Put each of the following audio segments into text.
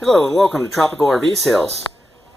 Hello and welcome to Tropical RV Sales.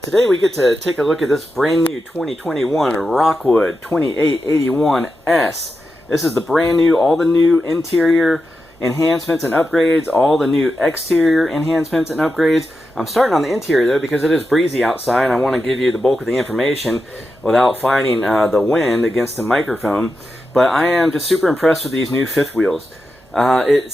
Today we get to take a look at this brand new 2021 Rockwood 2881S. This is the brand new, all the new interior enhancements and upgrades, all the new exterior enhancements and upgrades. I'm starting on the interior though because it is breezy outside and I want to give you the bulk of the information without fighting the wind against the microphone. But I am just super impressed with these new fifth wheels. It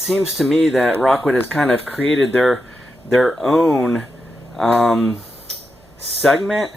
seems to me that Rockwood has kind of created their own segment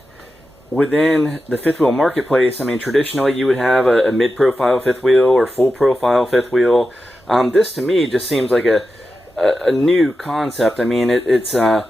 within the fifth wheel marketplace. I mean, traditionally you would have a mid-profile fifth wheel or full-profile fifth wheel. This to me just seems like a new concept. I mean, it's the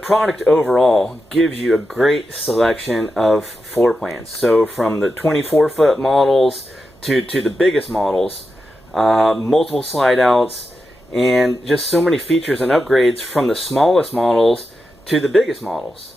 product overall gives you a great selection of floor plans. So from the 24-foot models to the biggest models, multiple slide outs, and just so many features and upgrades from the smallest models to the biggest models.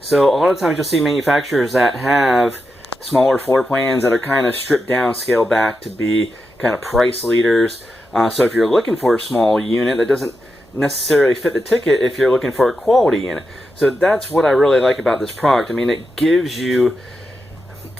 So a lot of times you'll see manufacturers that have smaller floor plans that are kind of stripped down, scaled back to be kind of price leaders. So if you're looking for a small unit, that doesn't necessarily fit the ticket if you're looking for a quality unit. So that's what I really like about this product. I mean, it gives you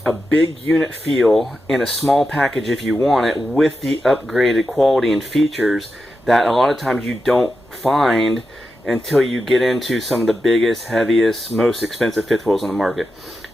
a big unit feel in a small package if you want it, with the upgraded quality and features that a lot of times you don't find until you get into some of the biggest, heaviest, most expensive fifth wheels on the market.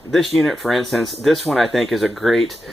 This unit, for instance, this one I think is a great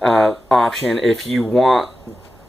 option if you want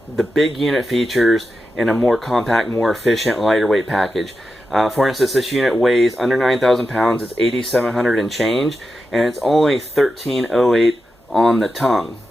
the big unit features in a more compact, more efficient, lighter weight package. For instance, this unit weighs under 9,000 pounds. It's 8,700 and change, and it's only 1308 on the tongue.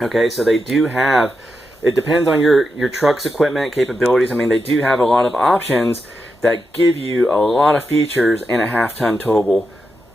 Okay, so they do have, it depends on your truck's equipment capabilities. I mean, they do have a lot of options that give you a lot of features in a half-ton towable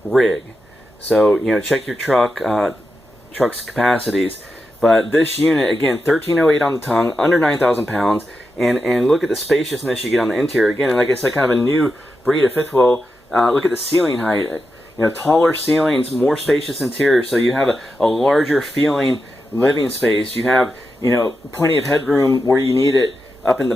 rig. So, you know, check your truck's capacities. But this unit, again, 1308 on the tongue, under 9,000 pounds, and look at the spaciousness you get on the interior. Again, and like I said, kind of a new breed of fifth wheel. Look at the ceiling height. You know, taller ceilings, more spacious interior, so you have a larger feeling living space. You have, you know, plenty of headroom where you need it up in the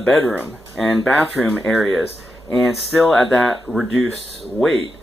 bedroom and bathroom areas, and still at that reduced weight.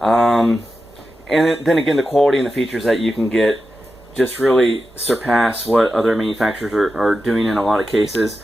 And then again, the quality and the features that you can get just really surpass what other manufacturers are doing in a lot of cases,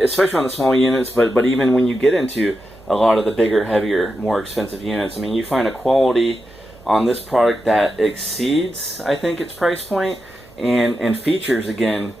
especially on the small units, but even when you get into a lot of the bigger, heavier, more expensive units. I mean, you find a quality on this product that exceeds, I think, its price point, and features, again,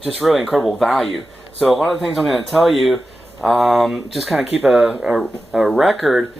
just really incredible value. So a lot of the things I'm going to tell you, just kind of keep a record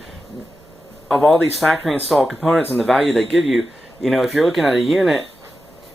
of all these factory installed components and the value they give you. You know, if you're looking at a unit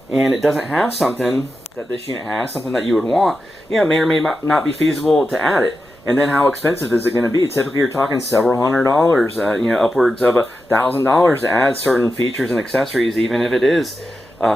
and it doesn't have something that this unit has, something that you would want, you know, it may or may not be feasible to add it. And then how expensive is it going to be? Typically you're talking several $100s, you know, upwards of $1,000 to add certain features and accessories, even if it is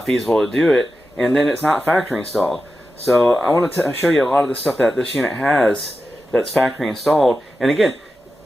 feasible to do it, and then it's not factory installed. So I want to show you a lot of the stuff that this unit has that's factory installed. And again,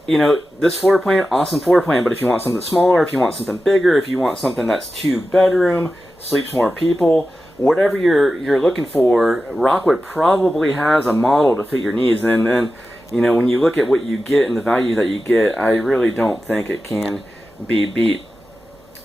you know, this floor plan, awesome floor plan, but if you want something smaller, if you want something bigger, if you want something that's 2-bedroom, sleeps more people, whatever you're looking for, Rockwood probably has a model to fit your needs. And then, you know, when you look at what you get and the value that you get, I really don't think it can be beat.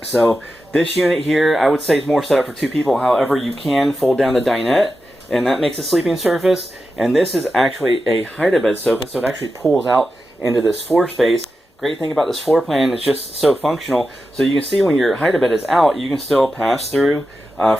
So this unit here, I would say, is more set up for 2 people. However, you can fold down the dinette, and that makes a sleeping surface. And this is actually a hide-a-bed sofa, so it actually pulls out into this floor space. Great thing about this floor plan is just so functional. So you can see when your hide-a-bed is out, you can still pass through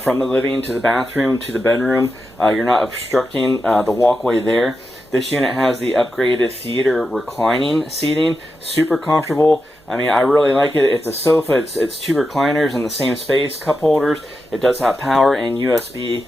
from the living to the bathroom to the bedroom. You're not obstructing the walkway there. This unit has the upgraded theater reclining seating, super comfortable. I mean, I really like it. It's a sofa, it's 2 recliners in the same space, cup holders. It does have power and USB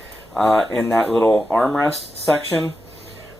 in that little armrest section.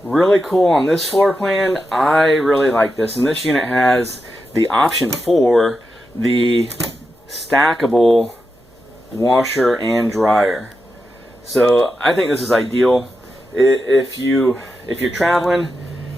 Really cool on this floor plan. I really like this, and this unit has the option for the stackable washer and dryer. So I think this is ideal if you're traveling.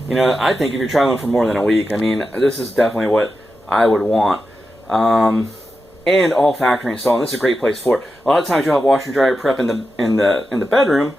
You know, I think if you're traveling for more than a week, I mean, this is definitely what I would want. And all factory installed. And this is a great place for it. A lot of times you'll have washer and dryer prep in the bedroom.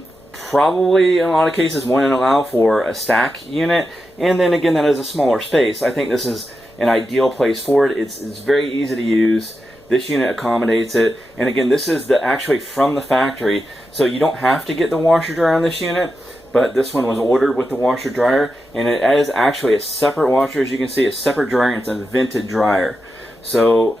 probably in a lot of cases wouldn't allow for a stack unit, and then again, that is a smaller space. I think this is an ideal place for it. It's very easy to use. This unit accommodates it, and again, this is actually from the factory, so you don't have to get the washer dryer on this unit, but this one was ordered with the washer dryer, and it is actually a separate washer, as you can see, a separate dryer, and it's a vented dryer. So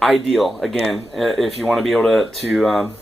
ideal, again, if you want to be able to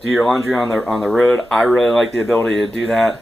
do your laundry on the road. I really like the ability to do that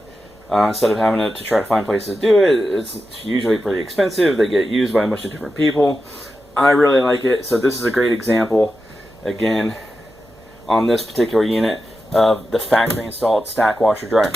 instead of having to try to find places to do it. It's usually pretty expensive. They get used by a bunch of different people. I really like it. So this is a great example, again, on this particular unit of the factory installed stack washer dryer.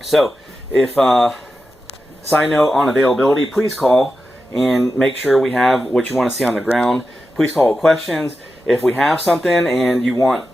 So if side note on availability, please call and make sure we have what you want to see on the ground. Please call with questions. If we have something and you want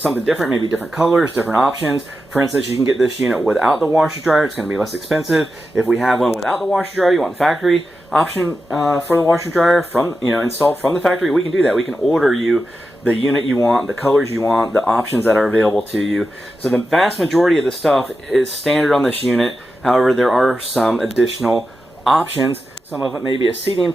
something different, maybe different colors, different options. For instance, you can get this unit without the washer dryer. It's going to be less expensive. If we have one without the washer dryer, you want the factory option for the washer dryer installed from the factory, we can do that. We can order you the unit you want, the colors you want, the options that are available to you. So the vast majority of the stuff is standard on this unit. However, there are some additional options. Some of it may be a seating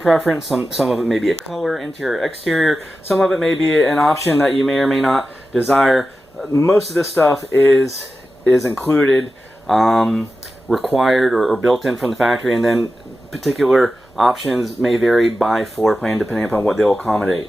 preference, some of it may be a color, interior, exterior, some of it may be an option that you may or may not desire. Most of this stuff is included, required or built in from the factory, and then particular options may vary by floor plan depending upon what they'll accommodate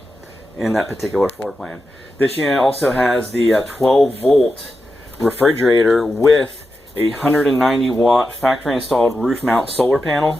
in that particular floor plan. This unit also has the 12 volt refrigerator with a 190 watt factory installed roof mount solar panel.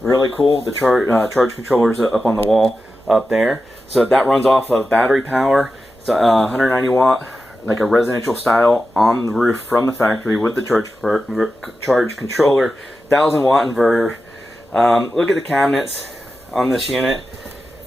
Really cool. The charge controller's up on the wall up there. So that runs off of battery power. It's a 190 watt, like a residential style, on the roof from the factory with the charge controller, 1000 watt inverter. Look at the cabinets on this unit.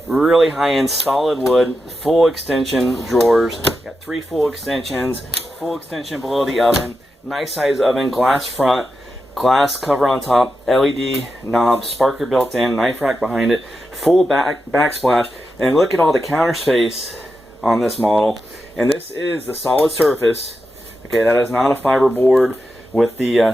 Really high-end solid wood, full extension drawers. Got 3 full extensions, full extension below the oven. Nice size oven, glass front. Glass cover on top, LED knob, sparker built in, knife rack behind it, full backsplash, and look at all the counter space on this model. And this is the solid surface. Okay, that is not a fiberboard with the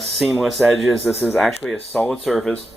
seamless edges. This is actually a solid surface,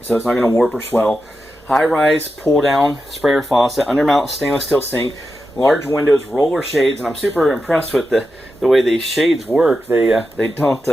so it's not going to warp or swell. High-rise pull-down sprayer faucet, undermount stainless steel sink, large windows, roller shades, and I'm super impressed with the way these shades work. They don't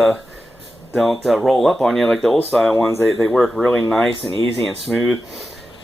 roll up on you like the old style ones. They work really nice and easy and smooth.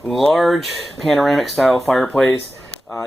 Large panoramic style fireplace.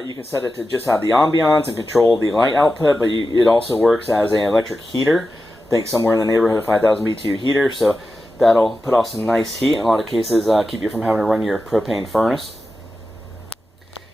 You can set it to just have the ambiance and control the light output, but it also works as an electric heater. I think somewhere in the neighborhood of 5,000 BTU heater, so that'll put off some nice heat. In a lot of cases, keep you from having to run your propane furnace.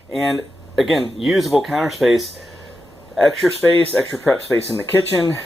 And again, usable counter space, extra prep space in the kitchen.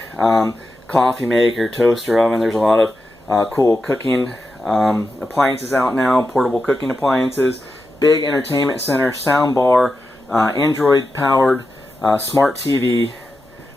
Coffee maker, toaster oven. There's a lot of cool cooking appliances out now, portable cooking appliances, big entertainment center, sound bar, Android powered smart TV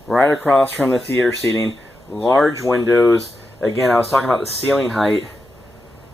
right across from the theater seating, large windows. Again, I was talking about the ceiling height.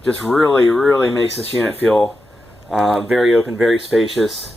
Just really makes this unit feel very open, very spacious.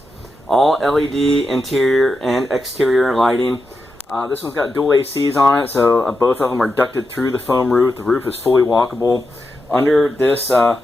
All LED interior and exterior lighting. This one's got dual ACs on it, so both of them are ducted through the foam roof. The roof is fully walkable. Under this a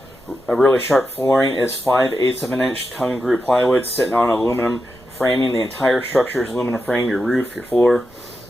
really sharp flooring is 5/8 of an inch tongue and groove plywood sitting on aluminum framing. The entire structure is aluminum frame. Your roof, your floor,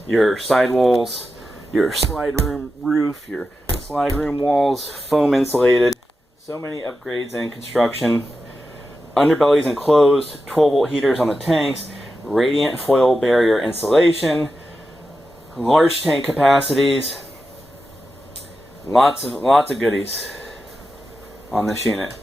your sidewalls, your slide room roof, your slide room walls, foam insulated. So many upgrades in construction. Underbelly's enclosed, 12 volt heaters on the tanks, radiant foil barrier insulation, large tank capacities, lots of goodies on this unit.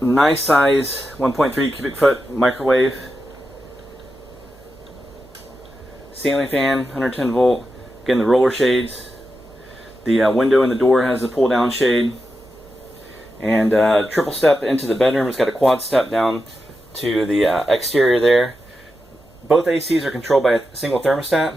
Nice size 1.3 cubic foot microwave, ceiling fan, 110 volt. Again, the roller shades. The window in the door has a pull down shade, and triple step into the bedroom. It's got a quad step down to the exterior there. Both ACs are controlled by a single thermostat.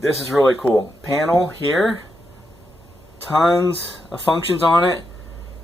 This is really cool. Panel here, tons of functions on it,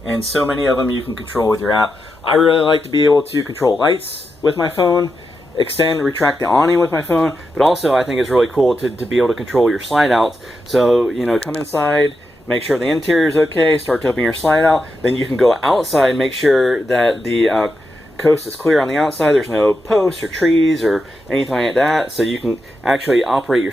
and so many of them you can control with your app. I really like to be able to control lights with my phone extend, retract the awning with my phone, but also I think it's really cool to be able to control your slide outs. So, you know, come inside, make sure the interior is okay, start to open your slide out, then you can go outside, make sure that the coast is clear on the outside, there's no posts or trees or anything like that, so you can actually operate your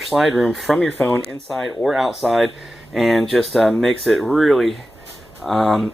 slide room from your phone inside or outside, and just makes it really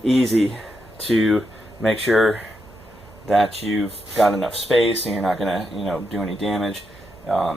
easy to make sure that you've got enough space and you're not going to, you know, do any damage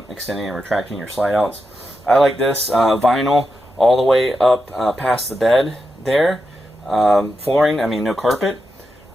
extending and retracting your slide outs. I like this vinyl all the way up past the bed there. Flooring, I mean no carpet.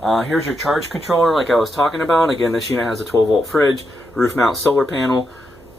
Here's your charge controller like I was talking about. Again, this unit has a 12-volt fridge, roof mount solar panel,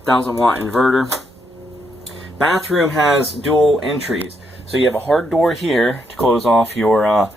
1000-watt inverter. Bathroom has dual entries. So you have a hard door here to close off your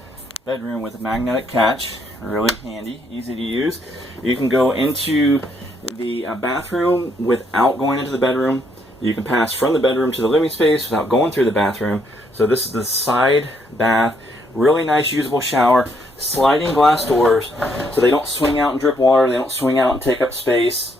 bedroom with a magnetic catch. Really handy, easy to use. You can go into the bathroom without going into the bedroom. You can pass from the bedroom to the living space without going through the bathroom. So this is the side bath. Really nice usable shower. Sliding glass doors so they don't swing out and drip water. They don't swing out and take up space.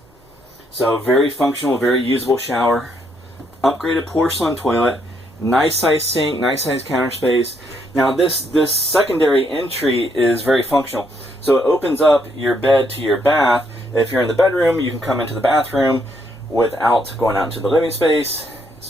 So very functional, very usable shower. Upgraded porcelain toilet. Nice size sink, nice size counter space. Now this secondary entry is very functional. So it opens up your bed to your bath. If you're in the bedroom, you can come into the bathroom without going out into the living space.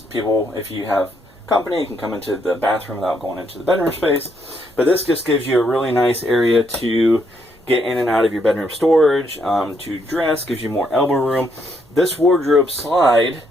People, if you have company, you can come into the bathroom without going into the bedroom space. But this just gives you a really nice area to get in and out of your bedroom storage, to dress, gives you more elbow room. This wardrobe slide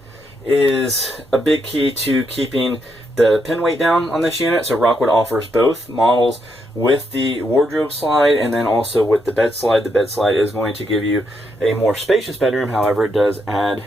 is a big key to keeping the pin weight down on this unit. So Rockwood offers both models with the wardrobe slide and then also with the bed slide. The bed slide is going to give you a more spacious bedroom. However, it does add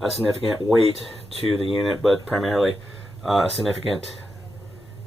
a significant weight to the unit, but primarily a significant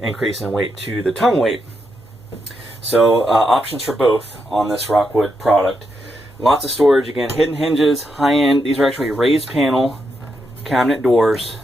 increase in weight to the tongue weight. So options for both on this Rockwood product. Lots of storage, again, hidden hinges, high-end. These are actually raised panel cabinet doors,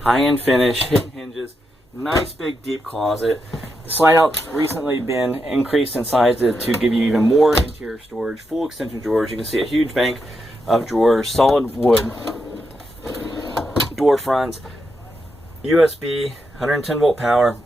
high-end finish, hidden hinges, nice big deep closet. The slide out's recently been increased in size to give you even more interior storage, full extension drawers. You can see a huge bank of drawers, solid wood door fronts, USB, 110-volt power,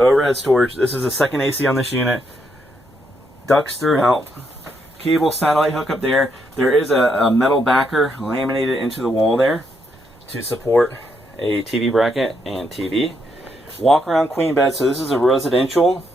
overhead storage. This is the second AC on this unit. Ducts throughout. Cable satellite hookup there. There is a metal backer laminated into the wall there to support a TV bracket and TV. Walk around queen bed. So this is a residential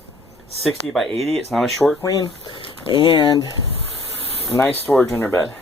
60 by 80. It's not a short queen. And nice storage under bed.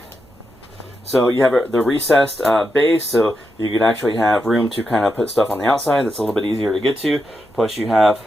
So you have the recessed base, so you can actually have room to kind of put stuff on the outside that's a little bit easier to get to. Plus you have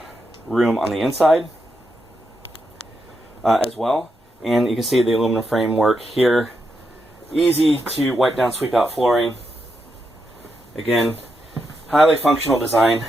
room on the inside as well. And you can see the aluminum framework here. Easy to wipe down, sweep out flooring. Again, highly functional design.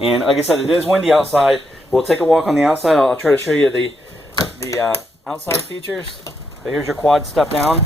And like I said, it is windy outside. We'll take a walk on the outside. I'll try to show you the outside features. But here's your quad step down.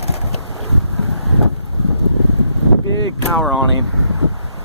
Big power awning,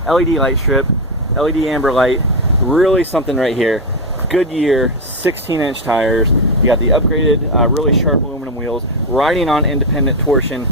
LED light strip, LED amber light, really something right here. Goodyear 16-inch tires. You got the upgraded, really sharp aluminum wheels, riding on independent torsion,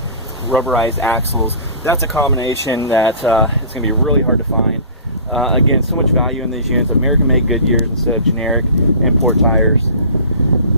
rubberized axles. That's a combination that is going to be really hard to find. Again, so much value in these units. American-made Goodyears instead of generic import tires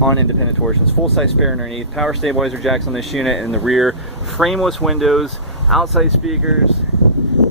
on independent torsions. Full-size spare underneath. Power stabilizer jacks on this unit in the rear. Frameless windows. Outside speakers.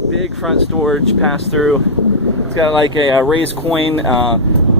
Big front storage pass-through. It's got like a raised coin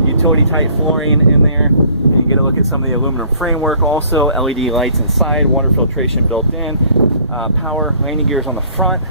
utility-type flooring in there. And you get a look at some of the aluminum framework. Also, LED lights inside. Water filtration built in. Power landing gears on the front.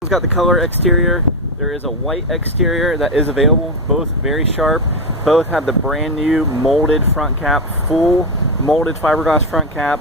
It's got the color exterior. There is a white exterior that is available. Both very sharp. Both have the brand new molded front cap, full molded fiberglass front cap,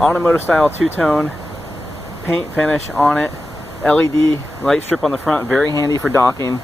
automotive style two-tone paint finish on it, LED light strip on the front, very handy for docking,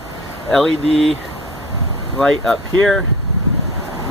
LED light up here,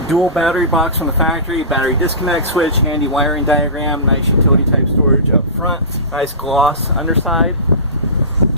dual battery box from the factory, battery disconnect switch, handy wiring diagram, nice utility type storage up front, nice gloss underside,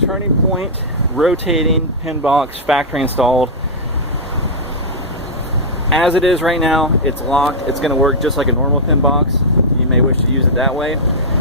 turning point, rotating pin box, factory installed. As it is right now, it's locked. It's going to work just like a normal pin box. You may wish to use it that way.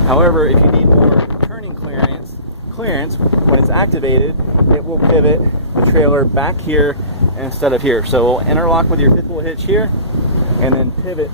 However, if you need more turning clearance when it's activated, it will pivot the trailer back here instead of here. So it'll interlock with your fifth wheel hitch here and then pivot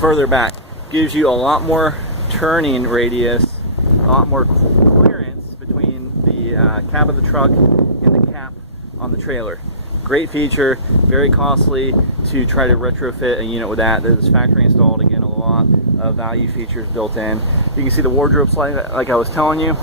further back. Gives you a lot more turning radius, a lot more clearance between the cab of the truck and the cap on the trailer. Great feature, very costly to try to retrofit a unit with that. This is factory installed. Again, a lot of value features built in. You can see the wardrobe slide like I was telling you.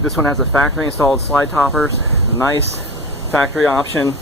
This one has a factory installed slide toppers. Nice factory option.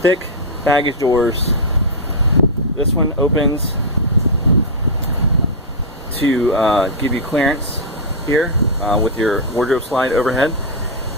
Thick baggage doors. This one opens to give you clearance here with your wardrobe slide overhead.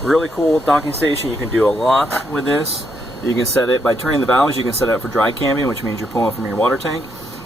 Really cool docking station. You can do a lot with this. You can set it by turning the valves. You can set it up for dry camping, which means you're pulling from your water tank.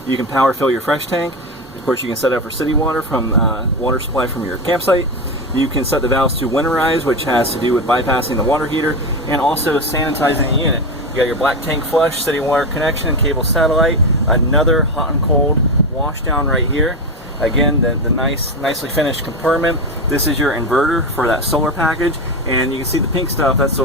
You can power fill your fresh tank. Of course, you can set it up for city water from water supply from your campsite. You can set the valves to winterize, which has to do with bypassing the water heater and also sanitizing the unit. You got your black tank flush, city water connection, cable satellite, another hot and cold wash down right here. Again, the nicely finished compartment. This is your inverter for that solar package, and you can see the pink stuff. That's the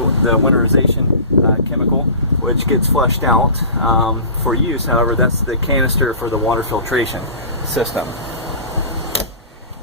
winterization chemical, which gets flushed out for use. However, that's the canister for the water filtration system.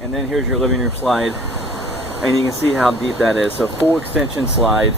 And then here's your living room slide, and you can see how deep that is. So full extension slide,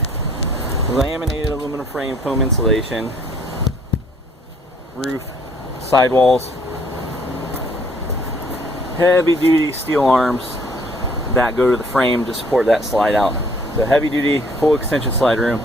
laminated aluminum frame, foam insulation, roof, sidewalls, heavy duty steel arms that go to the frame to support that slide out. So heavy duty full extension slide room.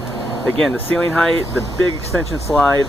Again, the ceiling height, the big extension slide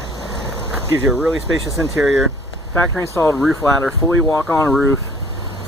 gives you a really spacious interior. Factory installed roof ladder, fully walk on roof.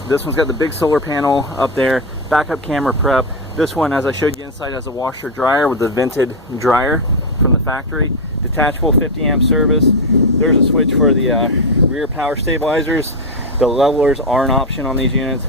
This one's got the big solar panel up there, backup camera prep. This one, as I showed you inside, has a washer dryer with the vented dryer from the factory. Detachable 50 amp service. There's a switch for the rear power stabilizers. The levelers are an option on these units.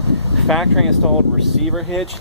Factory installed receiver hitch,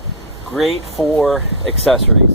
great for accessories.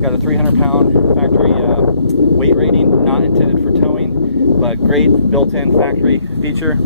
Got a 300-pound factory weight rating, not intended for towing, but great built-in factory feature.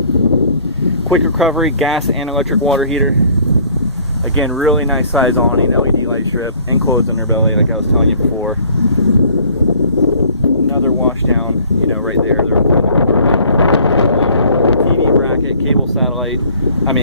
Quick recovery, gas and electric water heater. Again, really nice size awning, LED light strip, enclosed underbelly like I was telling you before. Another wash down, right there. TV bracket, cable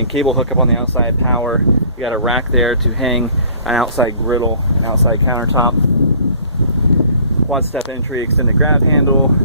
cable hookup on the outside, power. You got a rack there to hang an outside griddle, an outside countertop. Quad step entry, extended grab handle,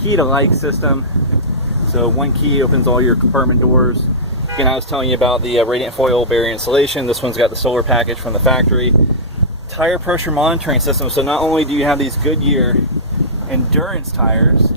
key to like system. So one key opens all your compartment doors. Again, I was telling you about the radiant foil barrier insulation. This one's got the solar package from the factory. Tire pressure monitoring system. So not only do you have these Goodyear endurance tires,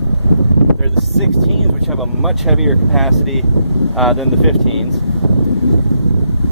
they're the 16s, which have a much heavier capacity than the 15s.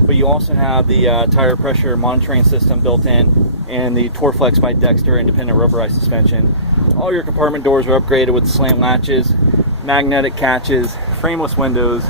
But you also have the tire pressure monitoring system built in, and the Torflex by Dexter independent rubberized suspension. All your compartment doors are upgraded with slant latches, magnetic catches, frameless windows,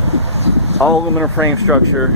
all aluminum frame structure.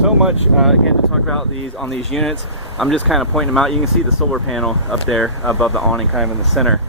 So much again to talk about on these units. I'm just kind of pointing them out. You can see the solar panel up there above the awning, kind of in the center.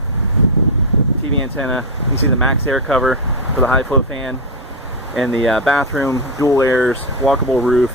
TV antenna. You can see the max air cover for the high flow fan, and the bathroom, dual airs, walkable roof,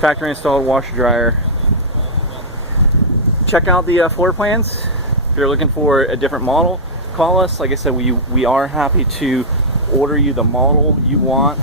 factory installed washer dryer. Check out the floor plans. If you're looking for a different model, call us. Like I said, we are happy to order you the model you want.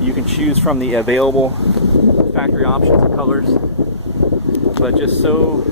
You can choose from the available factory options and colors, but just so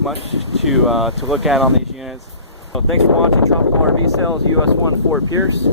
much to look at on these units. So thanks for watching Tropical RV Sales US 1 Fort Pierce.